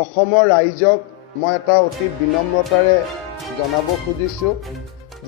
অসমৰ ৰাইজক মই এটা অতি বিনম্ৰতাৰে জনাব খুজিছোঁ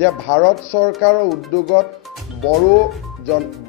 যে ভাৰত চৰকাৰৰ উদ্যোগত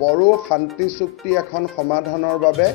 বড়ো শান্তি চুক্তি এখন সমাধানৰ বাবে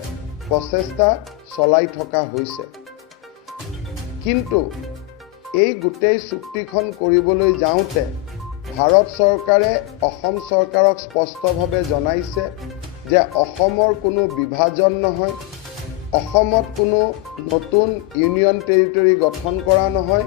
প্ৰচেষ্টা চলাই থকা হৈছে। কিন্তু এই গোটেই চুক্তিখন কৰিবলৈ যাওঁতে ভাৰত চৰকাৰে অসম চৰকাৰক স্পষ্টভাৱে জনাইছে যে অসমৰ কোনো বিভাজন নহয়, অসমত কোনো নতুন ইউনিয়ন টেৰিটৰি গঠন কৰা নহয়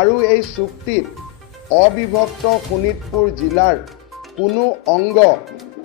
আৰু এই চুক্তিত অবিভক্ত শোণিতপুৰ জিলাৰ কোনো অংগ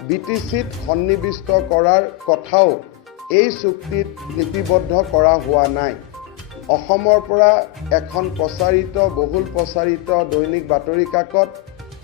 BTCত সন্নিৱিষ্ট কৰাৰ কথাও এই চুক্তিত লিপিবদ্ধ কৰা হোৱা নাই। অসমৰ পৰা এখন বহুল প্ৰচাৰিত দৈনিক বাতৰি কাকত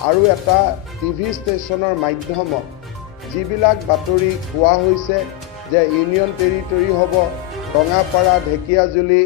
আৰু এটা TV ষ্টেচনৰ মাধ্যমত যিবিলাক বাতৰি কোৱা হৈছে যে ইউনিয়ন টেৰিটৰি হ'ব, ৰঙাপাৰা ঢেকিয়াজুলি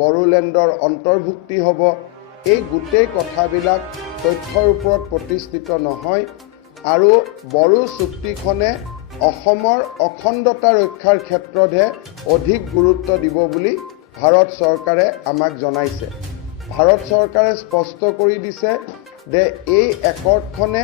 বড়োলেণ্ডৰ অন্তৰ্ভুক্তি হ'ব, এই গোটেই কথাবিলাক তথ্যৰ ওপৰত প্ৰতিষ্ঠিত নহয় আৰু বড়ো চুক্তিখনে অসমৰ অখণ্ডতা ৰক্ষাৰ ক্ষেত্ৰতহে অধিক গুৰুত্ব দিব বুলি ভাৰত চৰকাৰে আমাক জনাইছে। ভাৰত চৰকাৰে স্পষ্ট কৰি দিছে যে এই একৰ্ডখনে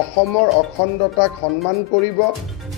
অসমৰ অখণ্ডতাক সন্মান কৰিব,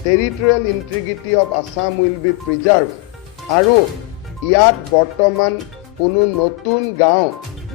territorial integrity of Assam will be preserve আৰু ইয়াত বৰ্তমান কোনো নতুন গাঁও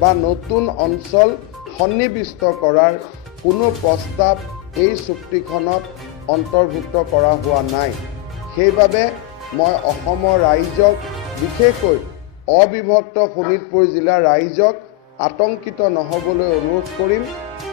বা নতুন অঞ্চল সন্নিৱিষ্ট কৰাৰ কোনো প্ৰস্তাৱ এই চুক্তিখনত অন্তৰ্ভুক্ত কৰা হোৱা নাই। সেইবাবে মই অসমৰ ৰাইজক, বিশেষকৈ অবিভক্ত শোণিতপুৰ জিলাৰ ৰাইজক আতংকিত নহ'বলৈ অনুৰোধ কৰিম।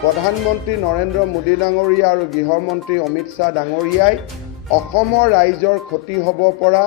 প্ৰধানমন্ত্ৰী নৰেন্দ্ৰ মোদী ডাঙৰীয়া আৰু গৃহমন্ত্ৰী অমিত শ্বাহ ডাঙৰীয়াই অসমৰ ৰাইজৰ ক্ষতি হ'ব পৰা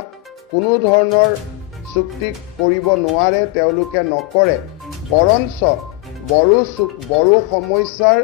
কোনো ধৰণৰ চুক্তি কৰিব নোৱাৰে, তেওঁলোকে নকৰে। বৰঞ্চ বড়ো সমস্যাৰ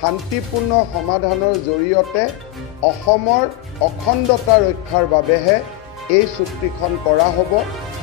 শান্তিপূৰ্ণ সমাধানৰ জৰিয়তে অসমৰ অখণ্ডতা ৰক্ষাৰ বাবেহে এই চুক্তিখন কৰা হ'ব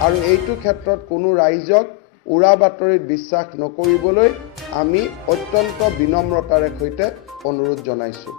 আৰু এইটো ক্ষেত্ৰত কোনো ৰাইজক উৰা বাতৰিত বিশ্বাস নকৰিবলৈ আমি অত্যন্ত বিনম্ৰতাৰে সৈতে অনুৰোধ জনাইছোঁ।